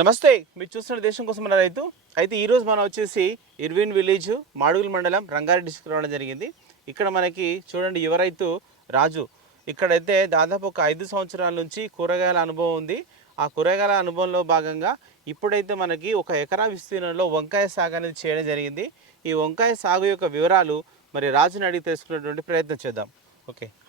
నమస్తే, మీరు చూస్తున్న దేశం కోసం మన రైతు. అయితే ఈరోజు మనం వచ్చేసి ఇర్విన్ విలేజ్ మాడుగుల మండలం రంగారెడ్డి డిస్ట్రిక్ట్ రావడం జరిగింది. ఇక్కడ మనకి చూడండి యువ రైతు రాజు. ఇక్కడైతే దాదాపు ఒక 5 సంవత్సరాల నుంచి కూరగాయల అనుభవం ఉంది. ఆ కూరగాయల అనుభవంలో భాగంగా ఇప్పుడైతే మనకి ఒక ఎకరా విస్తీర్ణంలో వంకాయ సాగు అనేది చేయడం జరిగింది. ఈ వంకాయ సాగు యొక్క వివరాలు మరి రాజుని అడిగి తెలుసుకునేటువంటి ప్రయత్నం చేద్దాం. ఓకే,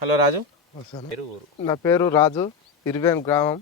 హలో రాజు. పేరు ఊరు? నా పేరు రాజు, ఇర్వేన్ గ్రామం,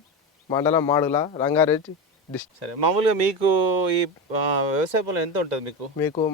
మండలం మాడుగుల, రంగారెడ్డి డిస్ట్రిక్ట్. సరే, మామూలుగా మీకు ఈ వ్యవసాయ పొలం ఎంత ఉంటుంది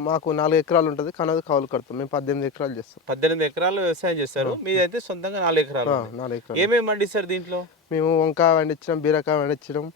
మాకు 4 ఎకరాలు ఉంటుంది. కనది కౌలు కడతాం. మేము 18 ఎకరాలు చేస్తాం. 18 ఎకరాలు వ్యవసాయం చేస్తారు. మీదైతే సొంతంగా 4 ఎకరాలు. 4 ఎకరాలు. ఏమేమి పండిస్తారు దీంట్లో? మేము వంకాయ పండించినాం, బీరకాయ పండించినాం,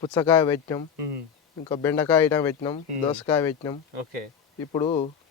పుచ్చకాయ పెట్టినాం, ఇంకా బెండకాయ ఇటం పెట్టినాం, దోసకాయ పెట్టినాం. ఓకే, ఇప్పుడు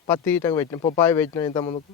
పత్తి ఇటం పెట్టినాం, పొప్పాయి పెట్టినాం ఇంత ముందుకు.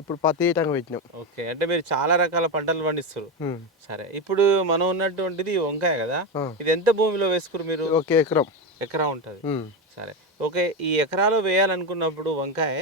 ఇప్పుడు పత్తి ఇటం పెట్టినాం. ఓకే, అంటే మీరు చాలా రకాల పంటలు పండిస్తారు. సరే, ఇప్పుడు మనం ఉన్నటువంటిది వంకాయ కదా, ఇది ఎంత భూమిలో వేసుకురు మీరు? 1 ఎకరా ఉంటుంది. సరే, ఓకే. ఈ ఎకరాలో వేయాలనుకున్నప్పుడు వంకాయ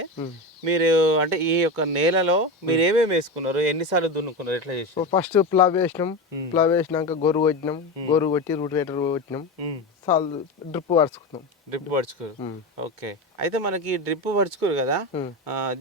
మీరు అంటే ఈ యొక్క నేలలో మీరు ఏమేమి వేసుకున్నారు, ఎన్నిసార్లు దున్నుకున్నారు, ఎట్లా చేసి? ఫస్ట్ ప్లవ్ వేసినాం. ప్లవ్ వేసినాక గొర్రు కొట్టినాం, గొర్రు కొట్టి రూటివేటర్ కొట్టినాం, డ్రిప్ పరుచుకున్నాం. డ్రిప్ పరుచుకోరు. ఓకే, అయితే మనకి డ్రిప్ పరుచుకోరు కదా,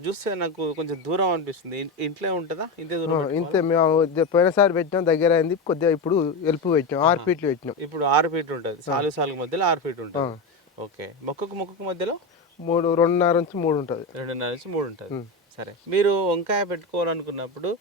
చూస్తే నాకు కొంచెం దూరం అనిపిస్తుంది. ఇంట్లో ఉంటుందా? ఇంతే దూరం? ఇంతే. మేము పోయినసారి పెట్టినాం, దగ్గర అయింది కొద్దిగా. ఇప్పుడు ఎలుపు పెట్టినాం, 6 ఫీట్లు పెట్టినాం. ఇప్పుడు 6 ఫీట్లు ఉంటుంది. సాలుగు మధ్యలో 6 ఫీట్లు ఉంటుంది. ఓకే, మొక్కకు మధ్యలో 2.5 నుంచి 3 ఉంటుంది. 2.5 నుంచి 3 ఉంటుంది. సరే, మీరు వంకాయ పెట్టుకోవాలనుకున్నప్పుడు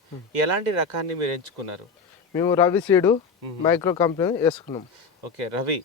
ఎలాంటి రకాన్ని మీరు ఎంచుకున్నారు? మేము రవి సీడు మైక్రో కంపెనీ వేసుకున్నాం. ఓకే, రవి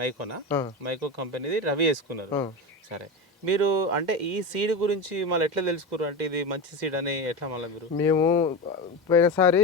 మైకోనా? మైకో కంపెనీది రవి వేసుకున్నారు. సరే, మీరు అంటే ఈ సీడ్ గురించి మళ్ళీ ఎట్లా తెలుసుకున్నారు? అంటే ఇది మంచి సీడ్ అని ఎట్లా మళ్ళీ మీరు? మేము పోయినసారి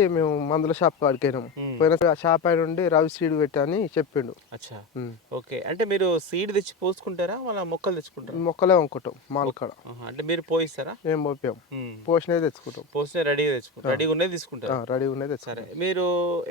మందుల షాప్ కాడిపోయినాం. పోయిన షాప్ అయిన నుండి రవి సీడ్ పెట్టని చెప్పిండు. అచ్చా, ఓకే. అంటే మీరు సీడ్ తెచ్చి పోసుకుంటారా, మళ్ళీ మొక్కలు తెచ్చుకుంటారా? మొక్కలే వంకుంటాం మాల్కాడ. అంటే మీరు పోయిస్తారా? మేము పోపాం. పోసినవి తెచ్చుకుంటాం. పోసిన రెడీగా తెచ్చుకుంటాం. రెడీగా ఉన్నది తీసుకుంటారు. రెడీగా ఉన్నది. సరే, మీరు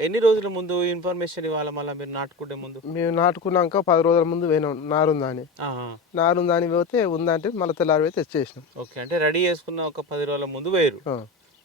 ఎన్ని రోజుల ముందు ఇన్ఫర్మేషన్ ఇవ్వాలి మళ్ళీ మీరు నాటుకుంటే ముందు? మేము నాటుకున్నాక 10 రోజుల ముందు పోయినాం. నారుందని పోతే ఉందంటే మళ్ళీ తెల్లారి పోయి తెచ్చేసినాం. ఓకే, అంటే రెడీ చేసుకున్న ఒక 10 రోజుల ముందు వేరు.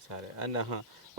సరే అన్న.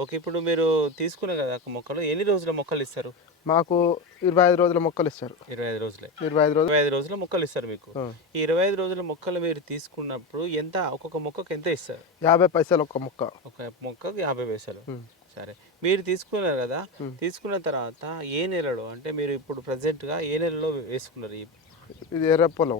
ఓకే, ఇప్పుడు మీరు తీసుకునే కదా మొక్కలు, ఎన్ని రోజుల మొక్కలు ఇస్తారు మాకు? 25 రోజుల మొక్కలు ఇస్తారు. 25 రోజులే. 25 రోజుల మొక్కలు ఇస్తారు మీకు. ఈ 25 రోజుల మొక్కలు మీరు తీసుకున్నప్పుడు ఎంత, ఒక్కొక్క మొక్కకు ఎంత ఇస్తారు? 50 పైసలు ఒక మొక్క. ఒక మొక్కకు 50 పైసలు. సరే, మీరు తీసుకున్నారు కదా, తీసుకున్న తర్వాత ఏ నెలలో, అంటే మీరు ఇప్పుడు ప్రజెంట్ గా ఏ నెలలో వేసుకున్నారు? ఇది ఎర్ర పొలం.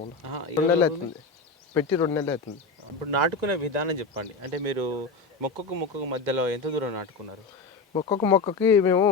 2 నెలలు అవుతుంది పెట్టి, 2 నెలలు అవుతుంది. ఇప్పుడు నాటుకునే విధానం చెప్పండి. అంటే మీరు మొక్కకు మధ్యలో ఎంత దూరం నాటుకున్నారు? మొక్కకి మేము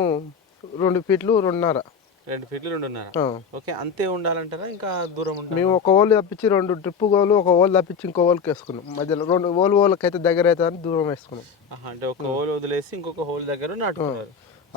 2 ఫీట్లు 2.5. 2 ఫీట్లు 2.5. ఓకే, అంతే ఉండాలంటారా, ఇంకా దూరం ఉండాలి? మేము ఒక ఓలు తప్పించి 2 డ్రిప్ గోలు, ఒక ఓలు తప్పించి ఇంకో ఓలుకి వేసుకున్నాం. మధ్యలో 2 ఓళ్ళకి అయితే దగ్గర అవుతుందని దూరం వేసుకున్నాం. అంటే ఒక హోల్ వదిలేసి ఇంకొక హోల్ దగ్గర నాటుకున్నారు.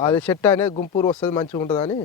అది చెట్టు అనేది గుంపూరు వస్తుంది, మంచిగా ఉంటుందని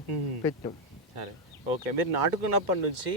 పెట్టినాం. సరే, ఓకే. మీరు నాటుకున్నప్పటి నుంచి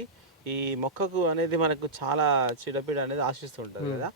ఈ మొక్కకు అనేది మనకు చాలా చీడపీడ అనేది ఆశిస్తుంటది కదా,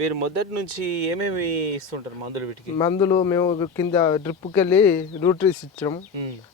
మీరు మొదటి నుంచి ఏమేమి ఇస్తుంటారు మందులు వీటికి? మందులు మేము కింద డ్రిప్కి వెళ్ళి న్యూట్రీస్ ఇచ్చినాం.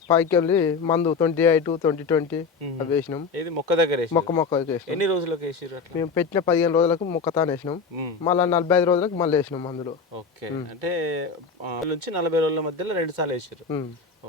పైకి వెళ్ళి మందు 28, 20 అవి వేసినాం. ఇది మొక్క దగ్గర మొక్క వేసినాం. ఎన్ని రోజులకు వేసారు? మేము పెట్టిన 15 రోజులకు మొక్క తాను వేసినాం. మళ్ళీ 45 రోజులకు మళ్ళీ వేసినాం మందులు. ఓకే, అంటే నుంచి 40 రోజుల మధ్యలో 2 సార్లు వేసారు.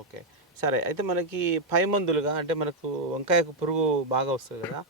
ఓకే, సరే. అయితే మనకి పై మందులుగా, అంటే మనకు వంకాయకు పురుగు బాగా వస్తుంది కదా,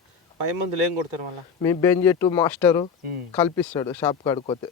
పై మందులు ఏం కొడతారు మళ్ళీ? మీ బెంజెట్టు మాస్టరు కల్పిస్తాడు షాప్ కాడుకోతే.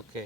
ఓకే,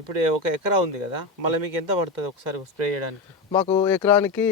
ఇప్పుడు ఒక ఎకరా ఉంది కదా, మళ్ళీ మీకు ఎంత పడుతుంది ఒకసారి స్ప్రే చేయడానికి? మాకు ఎకరానికి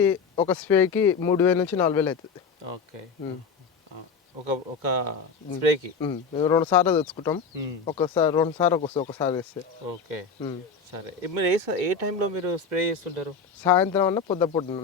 ఒక స్ప్రేకి 3,000 నుంచి 4,000 అవుతుంది. ఓకే, ఒక స్ప్రేకి 2 సార్లు తెచ్చుకుంటాం. ఒకసారి 2 సార్లు ఒకసారి వేస్తే. ఓకే, సరే. ఇప్పుడు ఏ టైంలో మీరు స్ప్రే చేస్తుంటారు? సాయంత్రం అన్న పొద్దున,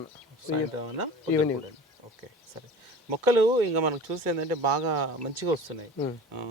సాయంత్రం అన్న ఈవినింగ్. ఓకే, సరే. మొక్కలు ఇంకా మనకు చూస్తే ఏంటంటే బాగా మంచిగా వస్తున్నాయి.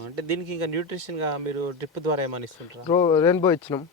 అంటే దీనికి ఇంకా న్యూట్రిషన్ గా మీరు డ్రిప్ ద్వారా ఏమని ఇస్తుంటారు? రెయిన్బో ఇచ్చినాం.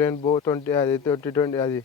రెయిన్బో 20 అది 20 అది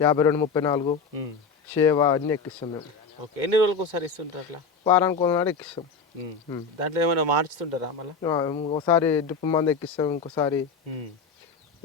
52, 34 షేవా అన్ని ఎక్కిస్తాం మేము. ఓకే, ఎన్ని రోజులకు ఒకసారి ఇస్తుంటారు అట్లా? వారానికి ఒకనాడు ఎక్కిస్తాం. దాంట్లో ఏమైనా మార్చుతుంటారా మళ్ళీ? ఒకసారి డ్రిప్ మందు ఎక్కిస్తాం, ఇంకోసారి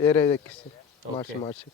ఏరేది ఎక్కిస్తాం, మార్చి.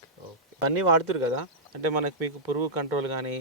అన్నీ వాడుతురు కదా, అంటే మనకి మీకు పురుగు కంట్రోల్ కానీ,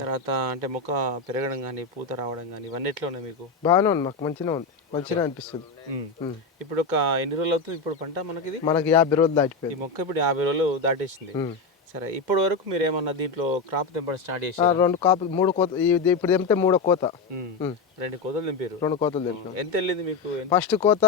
తర్వాత అంటే మొక్క పెరగడం కానీ, పూత రావడం కానీ, ఇవన్నీ ఎట్లా ఉన్నాయి మీకు? బాగానే ఉంది, మాకు మంచిగా అనిపిస్తుంది. ఇప్పుడు ఒక ఎన్ని రోజులు అవుతుంది ఇప్పుడు పంట మనకి? మనకి 50 రోజులు దాటిపోయింది. ఈ మొక్క ఇప్పుడు 50 రోజులు దాటేసింది. సరే ఇప్పటి వరకు మీరు ఏమన్నా దీంట్లో క్రాప్ తెంపడం స్టార్ట్ ఆ, చేశారు? 2 కాపు 3 కోత ఇది ఇప్పుడు తెంపితే 3వ కోత. 2 కోతలు తెంపారు. 2 కోతలు తెంపినాం. ఎంత వెళ్ళింది మీకు? ఫస్ట్ కోత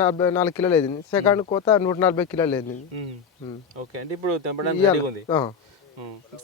44 కిలోలు వేసింది, సెకండ్ కోత 140 కిలోలు వేసింది. ఓకే, అంటే ఇప్పుడు తెంపడానికి రెడీగా ఉంది. ఆ.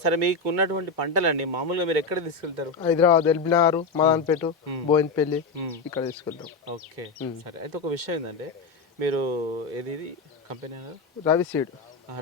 సరే మీకు ఉన్నటువంటి పంటలండి మామూలుగా మీరు ఎక్కడ తీసుకెళ్తారు? హైదరాబాద్, ఎల్బినార్, మదన్పేట, బోయినపల్లి ఇక్కడ తీసుకెళ్తాం. ఓకే, సరే. అయితే ఒక విషయం ఏంటంటే మీరు ఇది కంపెనీ అన్నారు రవి సీడ్.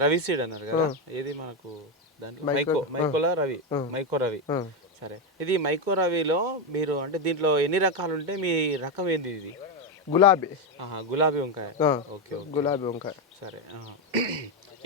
రవి సీడ్ అన్నారు కదా, ఏది మనకు దాంట్లో మైకోలా రవి, మైకో రవి. సరే, ఇది మైకో రవిలో మీరు అంటే దీంట్లో ఎన్ని రకాలు ఉంటాయి? మీ రకం ఏంది ఇది? గులాబీ. గులాబీ వంకాయ. ఓకే, గులాబీ వంకాయ. సరే.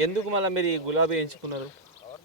ఎందుకు మళ్ళీ మీరు ఈ గులాబీ ఎంచుకున్నారు?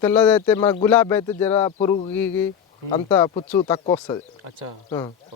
తెల్లదైతే మన గులాబీ అయితే జర పురుగుకి అంత పుచ్చు తక్కువ వస్తుంది. అచ్చా,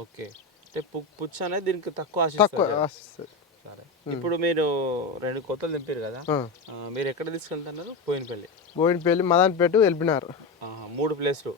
ఓకే. అంటే పుచ్చు అనేది దీనికి తక్కువ తక్కువ ఆశిస్తుంది. వస్తుంది. సరే, ఇప్పుడు మీరు 2 కోతలు తెంపారు కదా, మీరు ఎక్కడ తీసుకెళ్తున్నారు? బోయినపల్లి, మదన్పేట, ఎల్బినార్, 3 ప్లేస్లు.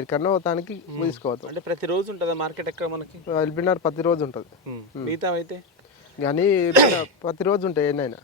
ఎక్కడన్నా పోతానికి తీసుకోవద్దు. అంటే ప్రతిరోజు ఉంటుందా మార్కెట్ ఎక్కడ మనకి? ఎల్బినార్ ప్రతిరోజు ఉంటుంది, మిగతా అయితే కానీ ప్రతిరోజు ఉంటాయి ఎన్నైనా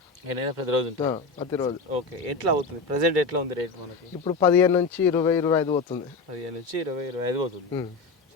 ప్రతిరోజు ఉంటుంది. ప్రతిరోజు. ఓకే, ఎట్లా అవుతుంది ప్రజెంట్? ఎట్లా ఉంది రేట్ మనకి? ఇప్పుడు 15 నుంచి 20, 25 పోతుంది. 15 నుంచి 20, 25 అవుతుంది.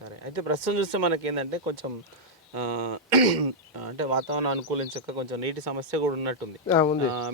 సరే, అయితే ప్రస్తుతం చూస్తే మనకి ఏంటంటే కొంచెం అంటే వాతావరణం అనుకూలించక కొంచెం నీటి సమస్య కూడా ఉన్నట్టుంది.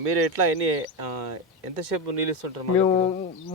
మీరు ఎట్లా ఎంతసేపు నీళ్ళు ఇస్తుంటారు? మేము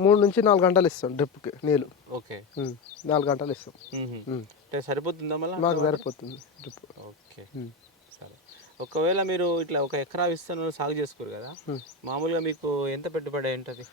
3 నుంచి 4 గంటలు ఇస్తాం డ్రిప్కి నీళ్ళు. ఓకే, 4 గంటలు ఇస్తాం. అంటే సరిపోతుందా మళ్ళీ? మాకు సరిపోతుంది డ్రిప్. ఓకే, సరే. ఒకవేళ మీరు ఇట్లా 1 ఎకరా విస్తీర్ణంలో సాగు చేసుకోరు కదా, మామూలుగా మీకు ఎంత పెట్టుబడి ఏంటది?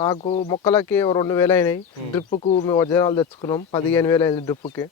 మాకు మొక్కలకి 2,000 అయినాయి. డ్రిప్కు మేము ఒరిజినల్ తెచ్చుకున్నాం, 15,000 అయింది డ్రిప్కి.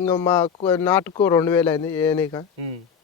ఇంకా మాకు నాటుకు 2,000 అయింది ఏనిక,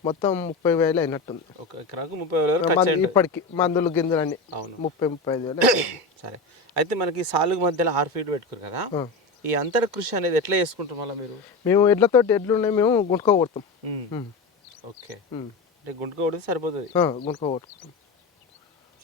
మొత్తం 30,000 అయినట్టుంది. 1 ఎకరాకు 30,000 ఇప్పటికి మందులు గింజలు అన్ని 30-35,000. సరే, అయితే మనకి సాలుగు మధ్యలో 6 ఫీట్ పెట్టుకోరు కదా, ఈ అంతర కృషి అనేది ఎట్లా చేసుకుంటాం మళ్ళీ మీరు? మేము ఎడ్లతోటి ఎడ్లు ఉన్నాయి, మేము గుంటుకో కొడతాం. ఓకే, అంటే గుంటుకో కొడితే సరిపోతుంది. గుంటుకో కొట్టుకుంటాం.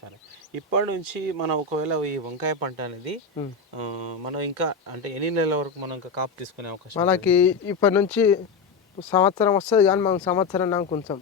సరే, ఇప్పటి నుంచి మనం ఒకవేళ ఈ వంకాయ పంట అనేది మనం ఇంకా అంటే ఎన్ని నెలల వరకు మనం ఇంకా కాపు తీసుకునే అవకాశం? మనకి ఇప్పటి నుంచి సంవత్సరం వస్తుంది, కానీ మనం సంవత్సరం నాకు ఉంచాం.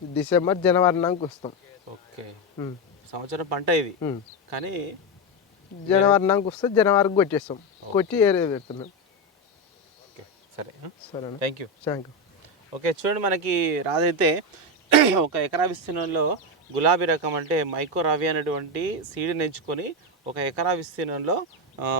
డిసెంబర్, జనవరి నాకు వస్తాం. ఓకే, సంవత్సరం పంట ఇది, కానీ జనవరి నాకు వస్తే జనవరికి కొట్టేస్తాం, కొట్టి ఏరియా పెడతాం మేము. ఓకే, సరే. సరే, thank you. Thank you. Okay, చూడండి మనకి రాదైతే 1 ఎకరా విస్తీర్ణంలో గులాబీ రకం అంటే మైకో రవి అనేటువంటి సీడ్ని ఎంచుకొని 1 ఎకరా విస్తీర్ణంలో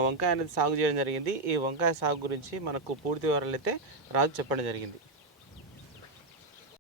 వంకాయ అనేది సాగు చేయడం జరిగింది. ఈ వంకాయ సాగు గురించి మనకు పూర్తి వివరాలు అయితే రాజు చెప్పడం జరిగింది.